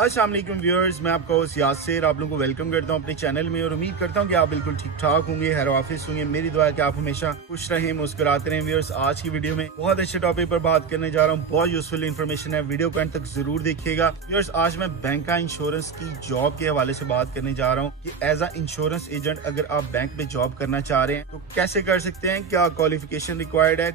अस्सलाम वालेकुम व्यूअर्स, मैं आपका होस्ट यासिर आप लोगों को वेलकम करता हूं अपने चैनल में और उम्मीद करता हूं कि आप बिल्कुल ठीक ठाक होंगे, हैर ऑफिस होंगे। मेरी दुआ है कि आप हमेशा खुश रहें, मुस्कुराते रहें। व्यूअर्स, आज की वीडियो में बहुत अच्छे टॉपिक पर बात करने जा रहा हूं। बहुत यूजफुल इन्फॉर्मेशन है, वीडियो को एंड तक जरूर देखिएगा। व्यूअर्स, आज मैं बैंक इंश्योरेंस की जॉब के हवाले से बात करने जा रहा हूँ कि एज अ इंश्योरेंस एजेंट अगर आप बैंक में जॉब करना चाह रहे हैं तो कैसे कर सकते हैं, क्या क्वालिफिकेशन रिक्वायर्ड है,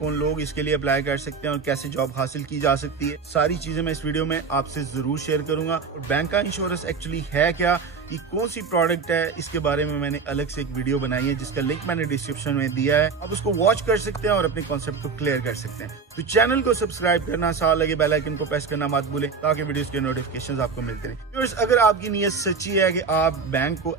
कौन लोग इसके लिए अप्लाई कर सकते हैं और कैसे जॉब हासिल की जा सकती है। सारी चीजें मैं इस वीडियो में आपसे जरूर शेयर करूंगा। और बैंक का इंश्योरेंस एक्चुअली है क्या, ये कौन सी प्रोडक्ट है, इसके बारे में मैंने अलग से एक वीडियो बनाई है जिसका लिंक मैंने डिस्क्रिप्शन में दिया है। आप उसको वॉच कर सकते हैं और अपने कॉन्सेप्ट को क्लियर कर सकते हैं। तो चैनल को सब्सक्राइब करना, साथ लगे बेल आइकन को प्रेस करना मत भूलें ताकि वीडियोस के नोटिफिकेशंस आपको मिलते रहें। व्यूअर्स, अगर आपकी नीयत सच्ची है कि आप बैंक को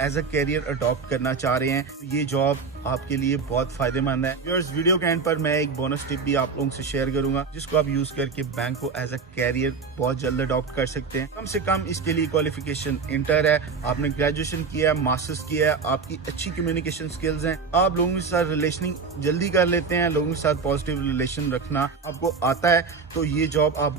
एज अ कैरियर अडॉप्ट करना चाह रहे हैं तो ये जॉब आपके लिए बहुत फायदेमंद है। व्यूअर्स, वीडियो के एंड पर मैं एक बोनस टिप भी आप लोगों से शेयर करूंगा जिसको आप यूज करके बैंक को एज अ कैरियर बहुत जल्द अडॉप्ट कर सकते हैं। कम से कम इसके लिए क्वालिफिकेशन इंटर है, आपने ग्रेजुएशन किया है, मास्टर्स किया है, आपकी अच्छी कम्युनिकेशन स्किल्स हैं, आप लोगों के साथ रिलेशनिंग जल्दी कर लेते हैं, लोगों के साथ पॉजिटिव रिलेशन रखना आपको आता है, तो ये जॉब आप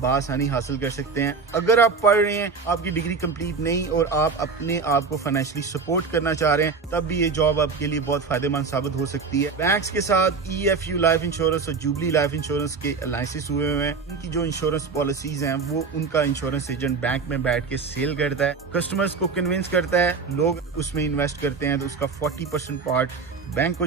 बआसानी हासिल कर सकते हैं। अगर आप पढ़ रहे हैं, आपकी डिग्री कंप्लीट नहीं और आप अपने आप को फाइनेंशियली सपोर्ट करना चाह रहे हैं, तब भी ये जॉब आपके लिए बहुत फायदेमंद साबित हो सकती है। बैंक्स के साथ EFU लाइफ इंश्योरेंस और जुबली लाइफ इंश्योरेंस के अलायंसेस हुए हुए हैं। उनकी जो इंश्योरेंस पॉलिसीज हैं वो उनका इंश्योरेंस एजेंट बैंक में बैठ के सेल करता है, कस्टमर्स को कन्विंस करता है, लोग उसमें इन्वेस्ट करते हैं तो उसका 40% पार्ट बैंक को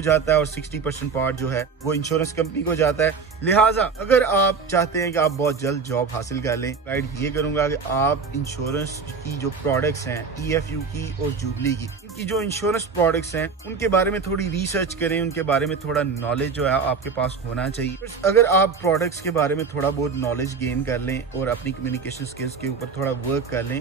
जाता है और 60% पार्ट जो है वो इंश्योरेंस कंपनी को जाता है। लिहाजा अगर आप चाहते हैं कि आप बहुत जल्द जॉब हासिल कर लें, गाइड ये करूंगा कि आप इंश्योरेंस की जो प्रोडक्ट्स हैं EFU की और जुबली की, इनकी जो इंश्योरेंस प्रोडक्ट्स हैं उनके बारे में थोड़ी रिसर्च करें, उनके बारे में थोड़ा नॉलेज जो है आपके पास होना चाहिए। अगर आप प्रोडक्ट्स के बारे में थोड़ा बहुत नॉलेज गेन कर लें और अपनी कम्युनिकेशन स्किल्स के ऊपर थोड़ा वर्क कर लें,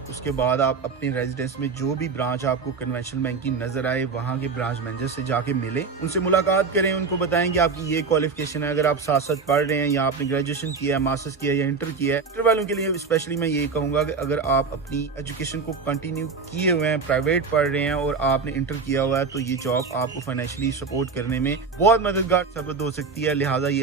उसके बाद आप अपनी रेजिडेंस में जो भी ब्रांच आपको कन्वेंशनल बैंक की नजर आए वहां के ब्रांच मैनेजर से जाके मिले, उनसे मुलाकात करें, उनको बताएं कि आपकी ये क्वालिफिकेशन है। अगर आप साथ साथ पढ़ रहे हैं या आपने ग्रेजुएशन किया है, मास्टर्स किया है या इंटर किया है, इंटर वालों के लिए स्पेशली मैं ये कहूंगा कि अगर आप अपनी एजुकेशन को कंटिन्यू किए हुए हैं, प्राइवेट पढ़ रहे हैं और आपने इंटर किया हुआ है, तो ये जॉब आपको फाइनेंशियली सपोर्ट करने में बहुत मददगार साबित हो सकती है। लिहाजा ये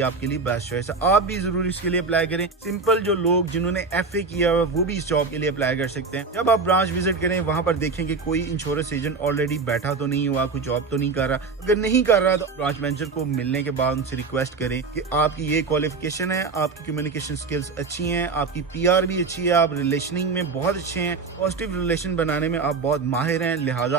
आपके लिए बेस्ट चॉइस है। आप भी जरूर इसके लिए अप्लाई करें। सिंपल जो लोग जिन्होंने FA किया हुआ है वो भी इस जॉब के लिए अप्लाई कर सकते हैं। जब आप ब्रांच विजिट करें वहां पर देखें कि कोई इंश्योरेंस एजेंट ऑलरेडी बैठा तो नहीं हुआ, कोई जॉब तो नहीं कर रहा। अगर नहीं कर रहा तो ब्रांच मैनेजर को मिलने के बाद उनसे रिक्वेस्ट करें कि आपकी ये क्वालिफिकेशन है, आपकी कम्युनिकेशन स्किल्स अच्छी हैं, आपकी PR भी अच्छी है, आप रिलेशनिंग में बहुत अच्छे हैं, पॉजिटिव रिलेशन बनाने में आप बहुत माहिर हैं, लिहाजा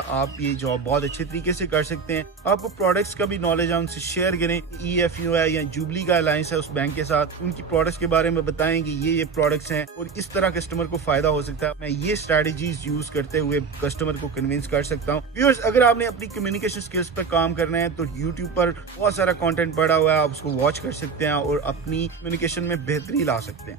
आप ये जॉब बहुत अच्छे तरीके से कर सकते हैं। आपको प्रोडक्ट्स का भी नॉलेज है, उनसे शेयर करें। EFU है या जुबली का अलायंस है उस बैंक के साथ, उनकी प्रोडक्ट्स के बारे में बताएं कि ये प्रोडक्ट्स हैं और इस तरह कस्टमर को फायदा हो सकता है। मैं ये स्ट्रेटेजीज यूज करते हुए कस्टमर को कन्विंस कर सकता हूँ। व्यूअर्स, अगर आपने अपनी कम्युनिकेशन स्किल्स पर काम करना है तो यूट्यूब पर बहुत सारा कंटेंट पड़ा हुआ है, आप उसको वॉच कर सकते हैं और अपनी कम्युनिकेशन में बेहतरी ला सकते हैं।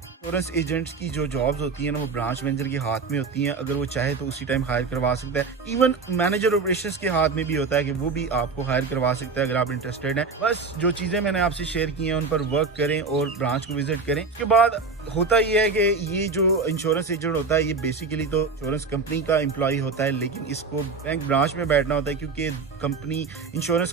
इंश्योरेंस एजेंट्स की जो जॉब्स होती है ना वो ब्रांच मैनेजर के हाथ में होती हैं, अगर वो चाहे तो उसी टाइम हायर करवा सकता है। इवन मैनेजर ऑपरेशंस के हाथ में भी होता है कि वो भी आपको हायर करवा सकता है अगर आप इंटरेस्टेड हैं। बस जो चीजें मैंने आपसे शेयर की हैं उन पर वर्क करें और ब्रांच को विजिट करें। उसके बाद होता ये है कि ये जो इंश्योरेंस एजेंट होता है ये बेसिकली तो इंश्योरेंस कंपनी का एम्प्लॉय होता है, लेकिन इसको बैंक ब्रांच में बैठना होता है क्योंकि कंपनी, इंश्योरेंस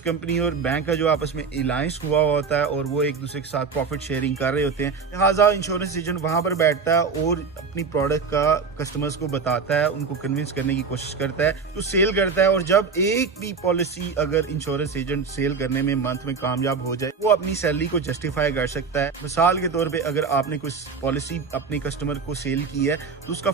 कंपनी और बैंक का जो आपस में अलायंस हुआ होता है और वो एक दूसरे के साथ प्रॉफिट शेयरिंग कर रहे होते हैं। लिहाजा इंश्योरेंस एजेंट वहां पर बैठता है और अपनी प्रोडक्ट का कस्टमर्स को बताता है, उनको कन्विंस करने की कोशिश करता है, तो सेल करता है। और जब एक भी पॉलिसी अगर इंश्योरेंस एजेंट सेल करने में मंथ में कामयाब हो जाए, वो अपनी सैलरी को जस्टिफाई कर सकता है। मिसाल के तौर पर अगर आपने कुछ पॉलिसी अपने कस्टमर को सेल की है तो उसका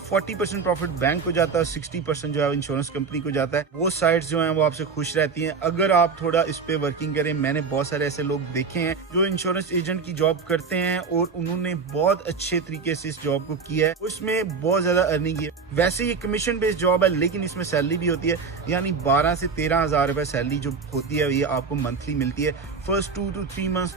40% प्रॉफिट बैंक को जाता है, 60% जो है इंश्योरेंस कंपनी को जाता है। वो साइड्स जो हैं वो आपसे खुश रहती हैं अगर आप थोड़ा इस पे वर्किंग करें। मैंने बहुत सारे ऐसे लोग देखे हैं जो इंश्योरेंस एजेंट की जॉब करते हैं और उन्होंने बहुत अच्छे तरीके से इस जॉब को किया है, उसमें बहुत ज्यादा अर्निंग है। वैसे ये कमीशन बेस्ड जॉब है लेकिन इसमें सैलरी भी होती है, यानी 12 से 13 हजार रुपए सैलरी जो होती है ये आपको मंथली मिलती है। फर्स्ट 2 to 3 मंथ्स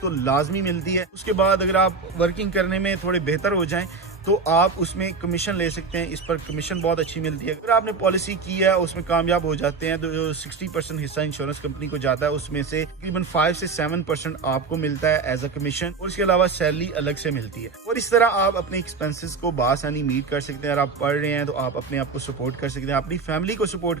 तो लाजमी मिलती है। उसके बाद अगर आप वर्किंग करने में थोड़े बेहतर हो जाएं तो आप उसमें कमीशन ले सकते हैं, इस पर कमीशन बहुत अच्छी मिलती है। अगर आपने पॉलिसी की है उसमें कामयाब हो जाते हैं तो जो 60% हिस्सा इंश्योरेंस कंपनी को जाता है उसमें से तकरीबन 5 से 7% आपको मिलता है एज अ कमीशन और इसके अलावा सैलरी अलग से मिलती है। और इस तरह आप अपने एक्सपेंसेस को बआसानी मीट कर सकते हैं। अगर आप पढ़ रहे हैं तो आप अपने आप को सपोर्ट कर सकते हैं, अपनी फैमिली को सपोर्ट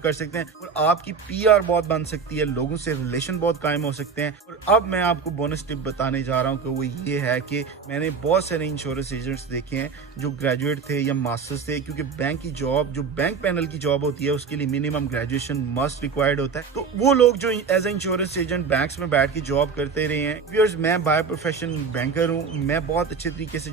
कर सकते हैं और आपकी PR बहुत बन सकती है, लोगों से रिलेशन बहुत कायम हो सकते हैं। और अब मैं आपको बोनस टिप बताने जा रहा हूँ कि वो ये है कि मैंने बहुत सारे इंश्योरेंस एजेंट्स देखे हैं जो ग्रेजुएट थे या मास्टर्स थे, क्योंकि बैंक की जॉब, जो बैंक पैनल की जॉब होती है, उसके लिए मिनिमम ग्रेजुएशन मस्ट रिक्वायर्ड होता है। तो वो लोग जो as a insurance agent banks में बैठ के जॉब करते रहे हैं, व्यूअर्स मैं बाय प्रोफेशन बैंकर हूँ, मैं बहुत अच्छे तरीके से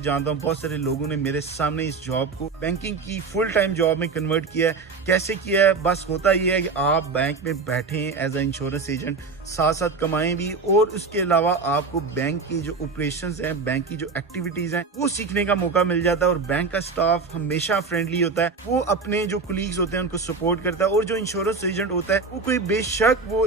जानता हूँ। बहुत सारे लोगों ने मेरे सामने इस जॉब को बैंकिंग की फुल टाइम जॉब में कन्वर्ट किया है। कैसे किया है? बस होता ये है कि आप बैंक में बैठे एज ए इंश्योरेंस एजेंट, साथ साथ कमाएं भी, और उसके अलावा आपको बैंक की जो ऑपरेशंस हैं, बैंक की जो एक्टिविटीज हैं, वो सीखने का मौका मिल जाता है। और बैंक का स्टाफ हमेशा फ्रेंडली होता है, वो अपने जो कुलीग्स होते हैं उनको सपोर्ट करता है। और जो इंश्योरेंस एजेंट होता है वो कोई बेशक वो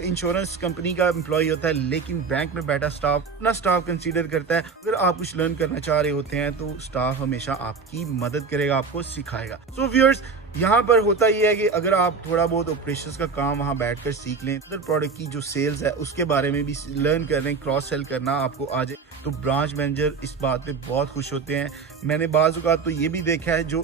इंश्योरेंस कंपनी का एम्प्लॉय होता है, लेकिन बैंक में बैठा स्टाफ अपना स्टाफ कंसीडर करता है। अगर आप कुछ लर्न करना चाह रहे होते हैं तो स्टाफ हमेशा आपकी मदद करेगा, आपको सिखाएगा। सो व्यूअर्स, यहाँ पर होता ही है कि अगर आप थोड़ा बहुत ऑपरेशंस का काम वहाँ बैठकर सीख लें, अदर प्रोडक्ट की जो सेल्स है उसके बारे में भी लर्न कर लें, क्रॉस सेल करना आपको आ जाए, तो ब्रांच मैनेजर इस बात पे बहुत खुश होते हैं। मैंने बाज़ औक़ात तो ये भी देखा है, जो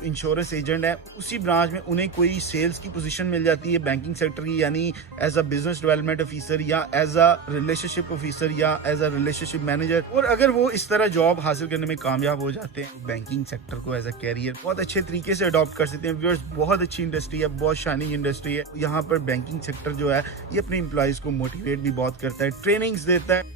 इंश्योरेंस एजेंट है उसी ब्रांच में उन्हें कोई सेल्स की पोजीशन मिल जाती है बैंकिंग सेक्टर की, यानी as a business development officer या एज अ रिलेशनशिप ऑफिसर या एज अ रिलेशनशिप मैनेजर। और अगर वो इस तरह जॉब हासिल करने में कामयाब हो जाते हैं, बैंकिंग सेक्टर को एज अ कैरियर बहुत अच्छे तरीके से अडॉप्ट कर सकते हैं। व्यूअर्स, बहुत अच्छी इंडस्ट्री है, बहुत शाइनिंग इंडस्ट्री है। यहाँ पर बैंकिंग सेक्टर जो है ये अपने एम्प्लॉइज को मोटिवेट भी बहुत करता है, ट्रेनिंग्स देता है,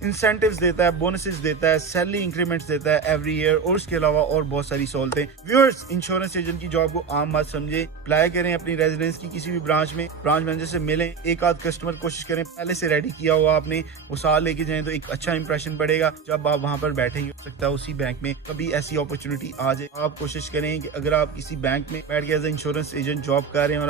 इंसेंटिव्स देता है, बोनसेस देता है, सैलरी इंक्रीमेंट्स देता है एवरी ईयर, और उसके अलावा और बहुत सारी सहूलतें। व्यूअर्स, इंश्योरेंस एजेंट की जॉब को आम बात समझे, अप्लाई करें अपनी रेजिडेंस की किसी भी ब्रांच में, ब्रांच मैनेजर से मिलें, एक आध कस्टमर कोशिश करें पहले से रेडी किया हुआ आपने, वो साल लेके जाएं तो एक अच्छा इंप्रेशन पड़ेगा। जब आप वहां पर बैठेंगे, हो सकता है उसी बैंक में कभी ऐसी अपॉर्चुनिटी आ जाए। आप कोशिश करें कि अगर आप किसी बैंक में बैठ के एज इंश्योरेंस एजेंट जॉब कर रहे हैं और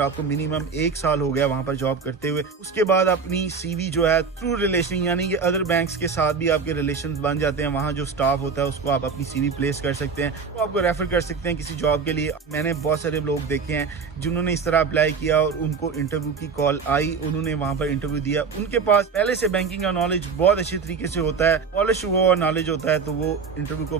आपको मिनिमम 1 साल हो गया वहां पर जॉब करते हुए, उसके बाद अपनी सीवी जो है थ्रू रिलेशन, यानी कि अदर बैंक्स के साथ भी आपके रिलेशन बन जाते हैं, वहाँ जो स्टाफ होता है उसको आप अपनी सीवी प्लेस कर सकते हैं, तो आपको रेफर कर सकते हैं किसी जॉब के लिए। मैंने बहुत सारे लोग देखे हैं जिन्होंने इस तरह अप्लाई किया और उनको इंटरव्यू की कॉल आई, उन्होंने वहां पर इंटरव्यू दिया, उनके पास पहले से बैंकिंग का नॉलेज बहुत अच्छे तरीके से होता है, पॉलिश हुआ हुआ नॉलेज होता है, तो वो इंटरव्यू को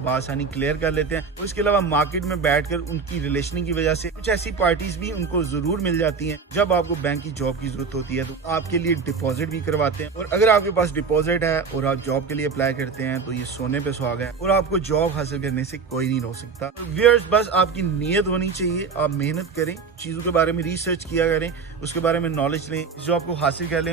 बआसानी क्लियर कर लेते हैं। और इसके अलावा मार्केट में बैठकर उनकी रिलेशनिंग की वजह से कुछ ऐसी पार्टीज भी उनको जरूर मिल जाती हैं, जब आपको बैंक की जॉब की जरूरत होती है तो आपके लिए डिपॉजिट भी करवाते हैं। और अगर आपके पास डिपॉजिट है और आप जॉब के लिए अप्लाई करते हैं तो ये सोने पे सुहागा है, और आपको जॉब हासिल करने से कोई नहीं रोक सकता। व्यूअर्स, बस आपकी नीयत होनी चाहिए, आप मेहनत करें, चीजों के बारे में रिसर्च किया करें, उसके बारे में नॉलेज लें, इस जॉब को हासिल कर लें,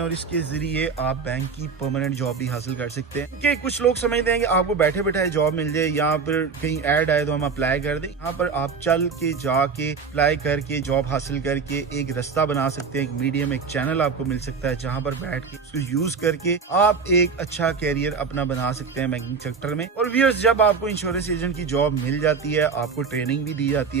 और इसके जरिए आप बैंक की परमानेंट जॉब भी हासिल कर सकते हैं। क्योंकि कुछ लोग समझते हैं कि आपको बैठे बैठाए जॉब मिल जाए या फिर कहीं ऐड आए तो हम अप्लाई कर दें। यहाँ पर आप चल के जाके अप्लाई करके जॉब हासिल करके एक रास्ता बना सकते हैं, एक मीडियम, एक चैनल आपको मिल सकता है जहां पर बैठ के उसको यूज करके आप एक अच्छा कैरियर अपना बना सकते हैं बैंकिंग सेक्टर में। और व्यूअर्स, जब आपको इंश्योरेंस एजेंट की जॉब मिल जाती है, आपको ट्रेनिंग भी दी जाती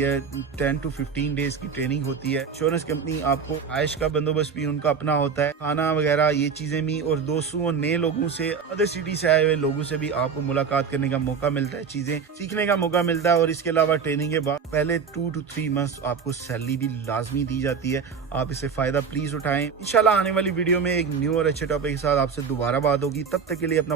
है, 10 to 15 डेज की ट्रेनिंग होती है। इंश्योरेंस कंपनी आपको आयश का बंदोबस्त भी उनका अपना होता है, खाना वगैरह ये चीजें भी, और दोस्तों और नए लोगों से, अदर सिटी से आए हुए लोगों से भी आपको मुलाकात करने का मौका मिलता है, चीजें सीखने का मौका मिलता है। और इसके अलावा ट्रेनिंग के बाद पहले 2 to 3 मंथ्स आपको सैलरी भी लाजमी दी जाती है। आप इसे फायदा प्लीज उठाएं। इंशाल्लाह आने वाली वीडियो में एक न्यू और अच्छे टॉपिक के साथ आपसे दोबारा बात होगी। तब तक के लिए अपना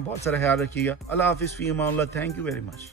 बहुत सारा ख्याल रखिएगा। अल्लाह हाफिज, फी अमान अल्लाह। Thank you very much.